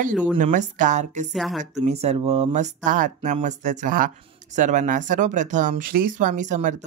Hello, नमस्कार. कसे आहात तुम्ही सर्व? मस्त आहात ना? मस्तच राहा. सर्वांना सर्वप्रथम श्री स्वामी समर्थ.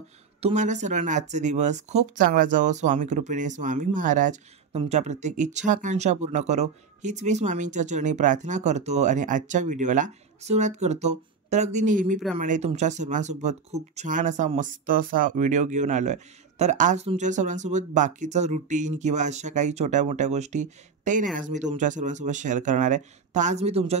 तुम्हाला सर्वांना आजचे दिवस खूप चांगला जावो. स्वामी कृपेने स्वामी महाराज तुमच्या प्रत्येक इच्छा आकांक्षा पूर्ण करो. हीच मी स्वामींच्या चरणी प्रार्थना करतो आणि आजच्या व्हिडिओला सुरुवात करतो. तर अगदी नेहमीप्रमाणे तुमच्या सर्वांसोबत खूप छान असा मस्त असा व्हिडिओ घेऊन आलो आहे. तर आज तुमच्या सर्वांसोबत बाकीचं रुटीन किंवा अशा काही छोट्या-मोठ्या गोष्टी ते नाही आज मी तुमच्या सर्वांसोबत शेअर करणार आहे. तर आज मी तुमच्या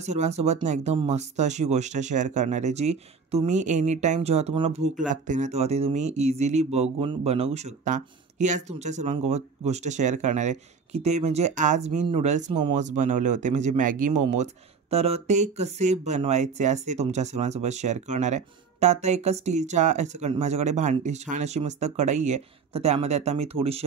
सर्वांसोबत ना एकदम मस्त अशी गोष्ट शेअर करणार आहे, जी तुम्ही एनी टाईम जेव्हा तुम्हाला भूक लागते ना, तेव्हा ती तुम्ही इझिली बघून बनवू शकता. ही आज तुमच्या सर्वांसोबत गोष्ट शेअर करणार आहे, की ते म्हणजे आज मी नूडल्स मोमोज बनवले होते, म्हणजे मॅगी मोमोज. तर ते कसे बनवायचे असे तुमच्या सर्वांसोबत शेअर करणार आहे. तर आता एका स्टीलच्या माझ्याकडे छान अशी मस्त कढई आहे. तर त्यामध्ये आता मी थोडीशी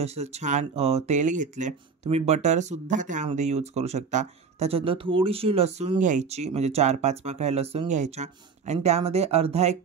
असं छान तेल घेतलं आहे. तुम्ही बटरसुद्धा त्यामध्ये यूज करू शकता. त्याच्यानंतर थोडीशी लसूण घ्यायची, म्हणजे 4-5 पाकळ्या लसूण घ्यायच्या आणि त्यामध्ये अर्धा एक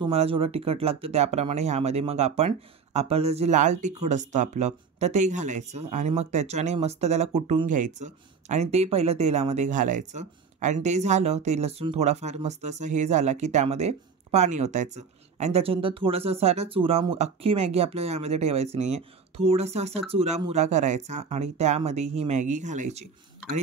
तुम्हाला जेवढं तिखट लागतं त्याप्रमाणे ह्यामध्ये मग आपण आपलं जे लाल तिखट असतं आपलं, तर ते घालायचं आणि मग त्याच्याने मस्त त्याला कुटून घ्यायचं आणि ते पहिलं तेलामध्ये घालायचं आणि ते झालं, ते लसूण थोडाफार मस्त असं हे झाला, की त्यामध्ये पाणी ओतायचं आणि त्याच्यानंतर थोडंसं असा ना अख्खी मॅगी आपल्याला यामध्ये ठेवायची नाही आहे. थोडासा असा चुरामुरा करायचा आणि त्यामध्ये ही मॅगी घालायची आणि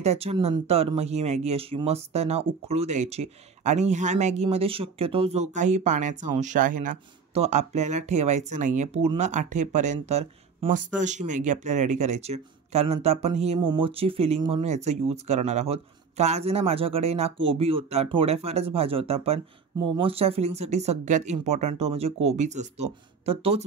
त्याच्यानंतर मग ही मॅगी अशी मस्त ना उकळू द्यायची आणि ह्या मॅगीमध्ये शक्यतो जो काही पाण्याचा अंश आहे ना, तो आपल्याला ठेवायचा नाही आहे. पूर्ण आठेपर्यंत मस्त अशी मॅगी आपल्याला रेडी करायची आहे. कारण नंतर आपण ही मोमोजची फिलिंग म्हणून याचा यूज करणार आहोत. का आज आहे ना माझ्याकडे ना कोबी होता, थोड्याफारच भाज्या होत्या, पण मोमोजच्या फिलिंगसाठी सगळ्यात इम्पॉर्टंट तो म्हणजे कोबीच असतो. तर तोच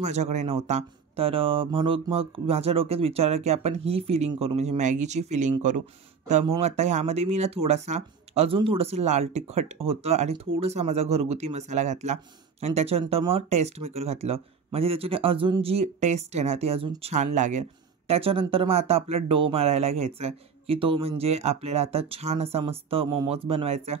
माझ्याकडे नव्हता. तर म्हणून मग माझ्या डोक्यात विचार आला, की आपण ही फिलिंग करू, म्हणजे मॅगीची फिलिंग करू. तर म्हणून आता ह्यामध्ये मी ना अजून थोडंसं लाल तिखट होतं आणि थोडासा माझा घरगुती मसाला घातला आणि त्याच्यानंतर मग टेस्ट मेकर घातलं. म्हणजे त्याच्याने अजून जी टेस्ट आहे ना, ती अजून छान लागेल. त्याच्यानंतर मग आता आपला डो मळायला घ्यायचा आहे, की तो म्हणजे आपल्याला आता छान असा मस्त मोमोज बनवायचा आहे.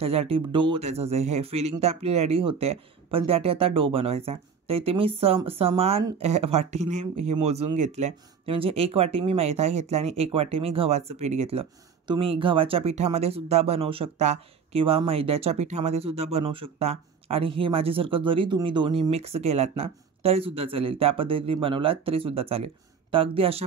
त्याच्यासाठी डो त्याचं जे हे फिलिंग तर आपली रेडी होते, पण त्यासाठी आता डो बनवायचा. तर इथे मी समान वाटीने हे मोजून घेतलं आहे. ते म्हणजे 1 वाटी मी मैदा घेतला आणि 1 वाटी मी गव्हाचं पीठ घेतलं. तुम्ही गव्हाच्या पिठामध्ये सुद्धा बनवू शकता किंवा मैद्याच्या पिठामध्ये सुद्धा बनवू शकता आणि हे माझ्यासारखं जरी तुम्ही दोन्ही मिक्स केलात ना, तरीसुद्धा चालेल. त्या पद्धतीने बनवलात तरीसुद्धा चालेल. तर अगदी अशा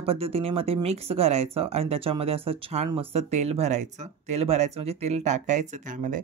पद्धतीने मग ते मिक्स करायचं आणि त्याच्यामध्ये असं छान मस्त तेल भरायचं. तेल भरायचं म्हणजे तेल टाकायचं त्यामध्ये.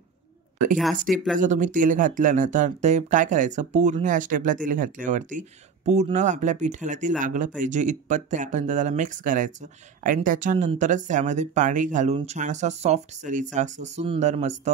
तर ह्या स्टेपला जर तुम्ही तेल घातलं ना, तर ते काय करायचं, पूर्ण ह्या स्टेपला तेल घातल्यावरती पूर्ण आपल्या पिठाला ते लागलं पाहिजे इतपत ते आपण त्याला मिक्स करायचं आणि त्याच्यानंतरच त्यामध्ये पाणी घालून छान असा सॉफ्ट सरीचा असं सुंदर मस्त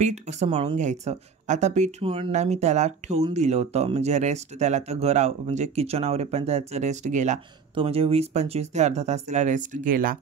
पीठ असं मळून घ्यायचं. आता पीठ मळून ना मी त्याला ठेवून दिलं होतं, म्हणजे रेस्ट त्याला आता म्हणजे किचन आवरेपर्यंत त्याचा रेस्ट गेला. तो म्हणजे 20-25 ते अर्धा तास त्याला रेस्ट गेला.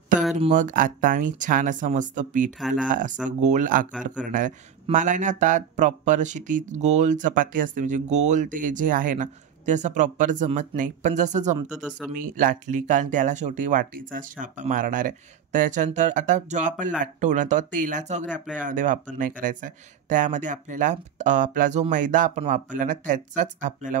तर मग आता मी छान असा मस्त पिठाला असा गोल आकार करणार आहे. मला आहे ना आता प्रॉपर अशी ती गोल चपाती असते, म्हणजे गोल ते जे आहे ना, ते असं प्रॉपर जमत नाही. पण जसं जमतं तसं मी लाटली, कारण त्याला शेवटी वाटीचा छापा मारणार आहे. त्याच्यानंतर आता जेव्हा आपण लाटतो ना, तेव्हा तेलाचा वगैरे आपल्या यामध्ये वापर नाही करायचा आहे. त्यामध्ये आपल्याला आपला जो मैदा आपण वापरला ना, त्याचाच आपल्याला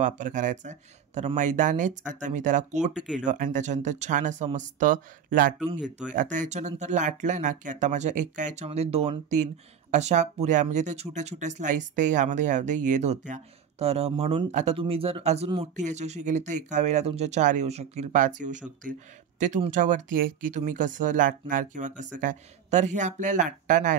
वापर करायचा आहे. तर मैदानेच आता मी त्याला कोट केलं आणि त्याच्यानंतर छान असं मस्त लाटून घेतोय. आता याच्यानंतर लाटलं ना, की आता माझ्या एका याच्यामध्ये 2-3 अशा पुऱ्या, म्हणजे त्या छोट्या-छोट्या स्लाईस ते ह्यामध्ये येत होत्या. तर म्हणून आता तुम्ही जर अजून मोठी याच्याशी केली तर एका वेळेला तुमच्या 4 येऊ शकतील, 5 येऊ शकतील. ते तुमच्यावरती आहे, की तुम्ही कसं लाटणार किंवा कसं काय. तर हे आपल्याला लाटताना आहे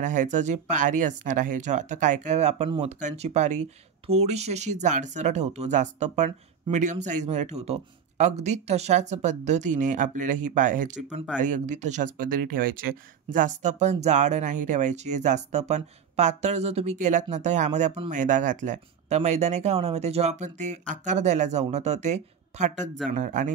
ना, ह्याचं जे पारी असणार आहे, आता काय-काय वेळा आपण मोदकांची पारी थोडीशी अशी जाडसर ठेवतो, जास्त पण मीडियम साईजमध्ये ठेवतो. अगदी तशाच पद्धतीने आपल्याला ह्याची पण पारी अगदी तशाच पद्धतीने ठेवायची आहे. जास्त पण जाड नाही ठेवायची आहे, जास्त पण पातळ जर तुम्ही केलात ना, तर ह्यामध्ये आपण मैदा घातलाय. तर मैद्याने काय होणार माहिती आहे, जेव्हा आपण ते आकार द्यायला जाऊ ना, तर ते फाटत जाणार आणि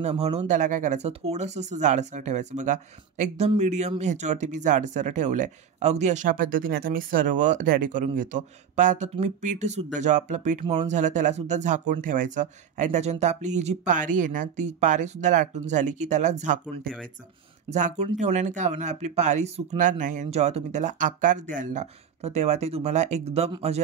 म्हणून त्याला काय करायचं, थोडंसं असं जाडसर ठेवायचं. बघा, एकदम मीडियम ह्याच्यावरती मी जाडसर ठेवलं आहे. अगदी अशा पद्धतीने आता मी सर्व रेडी करून घेतो. पण आता तुम्ही पीठसुद्धा जेव्हा आपलं पीठ मळून झालं त्यालासुद्धा झाकून ठेवायचं आणि त्याच्यानंतर आपली ही जी पारी आहे ना, ती पारीसुद्धा लाटून झाली, की त्याला झाकून ठेवायचं. झाकून ठेवल्याने काय होणार, आपली पारी सुकणार नाही आणि जेव्हा तुम्ही त्याला आकार द्याल ना, तर तेव्हा ते तुम्हाला एकदम म्हणजे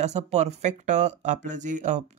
असं परफेक्ट आपलं जे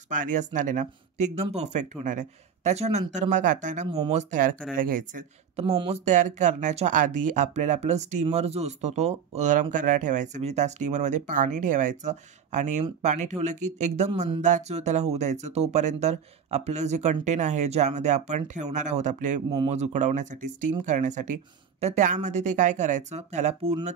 पारी असणार आहे ना, ती एकदम परफेक्ट होणार आहे. त्याच्यानंतर मग आता ना मोमोज तयार करायला घ्यायचे आहेत. तर मोमोज तयार करण्याच्या आधी आपल्याला आपलं स्टीमर जो असतो तो गरम करायला ठेवायचा. म्हणजे त्या स्टीमरमध्ये पाणी ठेवायचं आणि पाणी ठेवलं की एकदम मंद आचेवर त्याला होऊ द्यायचं. तोपर्यंत आपलं जे कंटेनर आहे ज्यामध्ये आपण ठेवणार आहोत आपले मोमोज उकडवण्यासाठी, स्टीम करण्यासाठी, तर त्यामध्ये ते काय करायचं, त्याला पूर्ण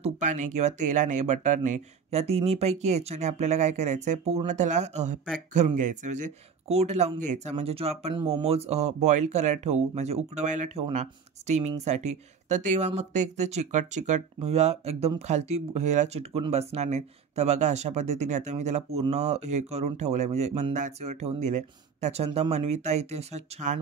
तुपाने किंवा तेलाने, बटरने या तिन्हीपैकी याच्याने आपल्याला काय करायचं आहे, पूर्ण त्याला पॅक करून घ्यायचं. म्हणजे कोट लावून घ्यायचा. म्हणजे जो आपण मोमोज बॉईल करायला ठेवू, म्हणजे उकडवायला ठेवू ना स्टीमिंगसाठी, तर तेव्हा मग ते एक ते चिकट-चिकट म्हणजे एकदम खालती ह्याला चिटकून बसणार नाहीत. तर बघा अशा पद्धतीने आता मी त्याला पूर्ण हे करून ठेवलं आहे, म्हणजे मंद आचेवर ठेवून दिले. त्याच्यानंतर मन्विता इथे असा छान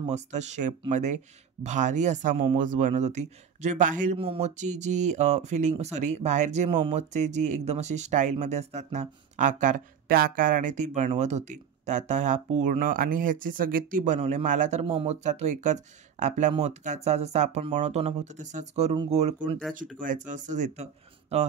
मस्त शेपमध्ये भारी असा मोमोज बनवत होती. जे बाहेर मोमोजची जी फिलिंग सॉरी बाहेर जे मोमोजचे जी एकदम अशी स्टाईलमध्ये असतात ना आकार, त्या आकाराने ती बनवत होती. तर आता ह्या पूर्ण आणि ह्याचे सगळे ती बनवले. मला तर मोमोजचा तो एकच आपल्या मोदकाचा जसा आपण बनवतो ना फक्त तसंच करून गोल करून त्याला चिटकवायचं असंच येतं.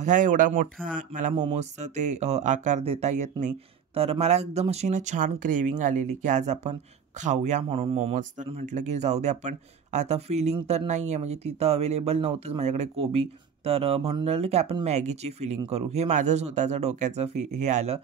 ह्या एवढा मोठा मला मोमोजचं ते आकार देता येत नाही. तर मला एकदम अशी ना छान क्रेव्हिंग आलेली, की आज आपण खाऊया म्हणून मोमोज. तर म्हटलं की जाऊ दे आपण आता फिलिंग तर नाही आहे म्हणजे तिथं अवेलेबल नव्हतंच माझ्याकडे कोबी. तर म्हणून ठरवलं की आपण मॅगीची फिलिंग करू. हे माझं स्वतःचं डोक्याचं हे आलं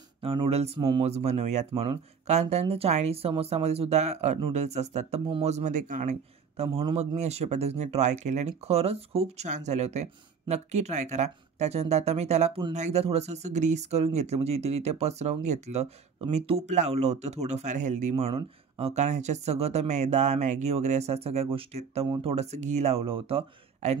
नूडल्स मोमोज बनवूयात म्हणून. कारण त्यांना चायनीज समोसामध्ये सुद्धा नूडल्स असतात. तर मोमोजमध्ये का नाही? तर म्हणून मग मी अशा पद्धतीने ट्राय केले आणि खरंच खूप छान झाले होते. नक्की ट्राय करा. त्याच्यानंतर आता मी त्याला पुन्हा एकदा थोडंसं असं ग्रीस करून घेतलं म्हणजे इथे-तिथे पसरवून घेतलं. मी तूप लावलं होतं थोडंफार हेल्दी म्हणून. कारण ह्याच्यात सगळं तर मैदा, मॅगी वगैरे अशा सगळ्या गोष्टी आहेत. तर म्हणून थोडंसं घी लावलं होतं आणि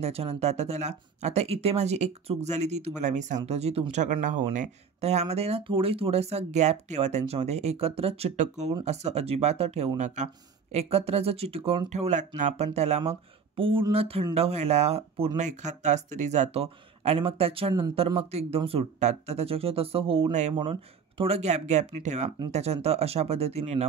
त्याच्यानंतर आता त्याला आता इथे माझी एक चूक झाली ती तुम्हाला मी सांगतो, जी तुमच्याकडनं होऊ नये. तर ह्यामध्ये ना थोडासा गॅप ठेवा त्यांच्यामध्ये. एकत्र चिटकवून असं अजिबात ठेवू नका. एकत्र जर चिटकवून ठेवलात ना आपण त्याला मग पूर्ण थंड व्हायला पूर्ण 1 तास तरी जातो आणि मग त्याच्यानंतर मग ते एकदम सुटतात. तर त्याच्यापेक्षा तसं होऊ नये म्हणून थोडं गॅपनी ठेवा. आणि त्याच्यानंतर अशा पद्धतीने ना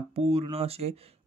पूर्ण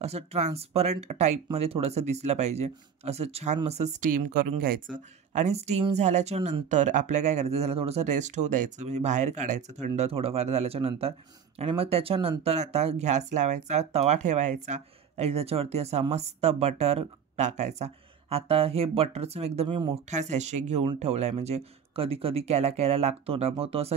असं ट्रान्सपरंट टाईपमध्ये थोडंसं दिसलं पाहिजे. असं छान मस्त स्टीम करून घ्यायचं आणि स्टीम झाल्याच्या नंतर आपल्याला काय करायचं त्याला थोडंसं रेस्ट होऊ द्यायचं म्हणजे बाहेर काढायचं थंड थोडंफार झाल्याच्या नंतर आणि मग त्याच्यानंतर आता गॅस लावायचा, तवा ठेवायचा आणि त्याच्यावरती असा मस्त बटर टाकायचा. आता हे बटरचं एकदम मी मोठा सॅशे घेऊन ठेवला आहे म्हणजे कधी-कधी क्याला लागतो ना, मग तो असा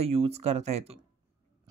यूज करता येतो.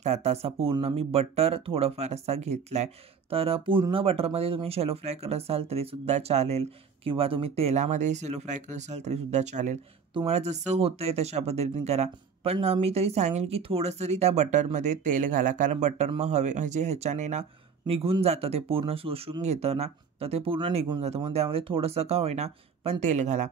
तर आता असा पूर्ण मी बटर थोडंफार असा घेतला आहे. तर पूर्ण बटरमध्ये तुम्ही शॅलो फ्राय करत असाल तरीसुद्धा चालेल किंवा तुम्ही तेलामध्ये शॅलो फ्राय करत असाल तरीसुद्धा चालेल. तुम्हाला जसं होतंय तशा पद्धतीने करा. पण मी तरी सांगेन की थोडंसं तरी त्या बटरमध्ये तेल घाला. कारण बटर मग म्हणजे ह्याच्याने ना निघून जातं ते पूर्ण शोषून घेतं ना, तर ते पूर्ण निघून जातं. मग त्यामध्ये थोडंसं का होईना पण तेल घाला.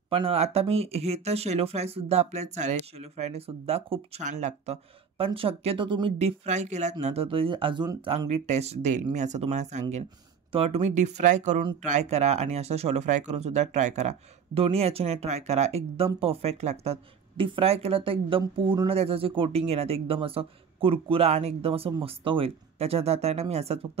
पण आता मी हे तर शॅलो फ्रायसुद्धा आपल्याला चालेल. शॅलो फ्रायने सुद्धा खूप छान लागतं. पण शक्यतो तुम्ही डीप फ्राय केलात ना, तर ते अजून चांगली टेस्ट देईल. मी असं तुम्हाला सांगेन. तर तुम्ही डीप फ्राय करून ट्राय करा आणि असं शॅलो फ्राय करून सुद्धा ट्राय करा. दोन्ही याच्याने ट्राय करा. एकदम परफेक्ट लागतात. डीप फ्राय केलं तर एकदम पूर्ण त्याचं जे कोटिंग आहे ना, ते एकदम असं कुरकुरा आणि एकदम असं मस्त होईल. त्याच्यात आता आहे ना, मी असाच फक्त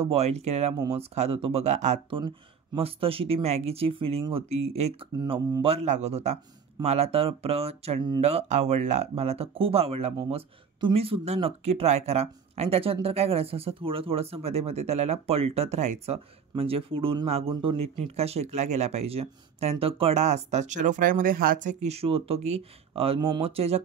बॉईल केलेला मोमोज खात होतो. बघा आतून मस्त अशी ती मॅगीची फिलिंग होती. एक नंबर लागत होता. मला तर प्रचंड आवडला. मला तर खूप आवडला मोमोज. तुम्हीसुद्धा नक्की ट्राय करा आणि त्याच्यानंतर काय करायचं असं थोडंसं मध्ये-मध्ये त्याला ना पलटत राहायचं. म्हणजे पुढून मागून तो नीटनेटका शेकला गेला पाहिजे. त्यानंतर कडा असतात. शॅलो फ्रायमध्ये हाच एक इश्यू होतो, की मोमोजच्या ज्या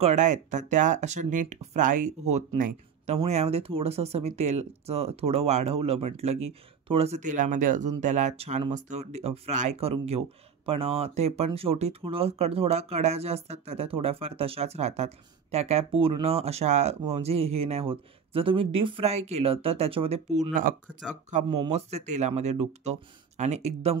कडा आहेत तर त्या अशा नीट फ्राय होत नाही. त्यामुळे यामध्ये थोडंसं असं मी तेलचं थोडं वाढवलं. म्हटलं की थोडंसं तेलामध्ये अजून त्याला छान मस्त फ्राय करून घेऊ. पण ते पण शेवटी थोडा कडा ज्या असतात ना, त्या थोड्याफार तशाच राहतात. त्या काय पूर्ण अशा म्हणजे हे नाही होत. जर तुम्ही डीप फ्राय केलं तर त्याच्यामध्ये पूर्ण अख्खाच्या अख्खा मोमोज ते तेलामध्ये डुबतो आणि एकदम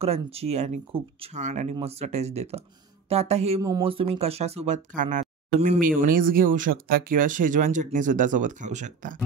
क्रंची आणि खूप छान आणि मस्त टेस्ट देतं. तर आता हे मोमोज तुम्ही कशासोबत खाणार? तुम्ही मेयोनीज घेऊ शकता किंवा शेजवान चटणीसुद्धा सोबत खाऊ शकता.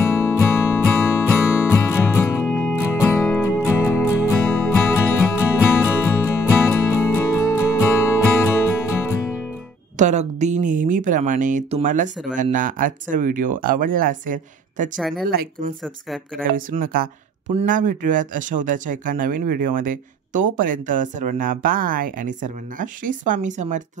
तर अगदी नेहमीप्रमाणे तुम्हाला सर्वांना आजचा व्हिडिओ आवडला असेल तर चॅनल लाईक करून सबस्क्राईब करायला विसरू नका. पुन्हा भेटूयात अशा उद्याच्या एका नवीन व्हिडिओमध्ये. तोपर्यंत सर्वांना बाय आणि सर्वांना श्री स्वामी समर्थ.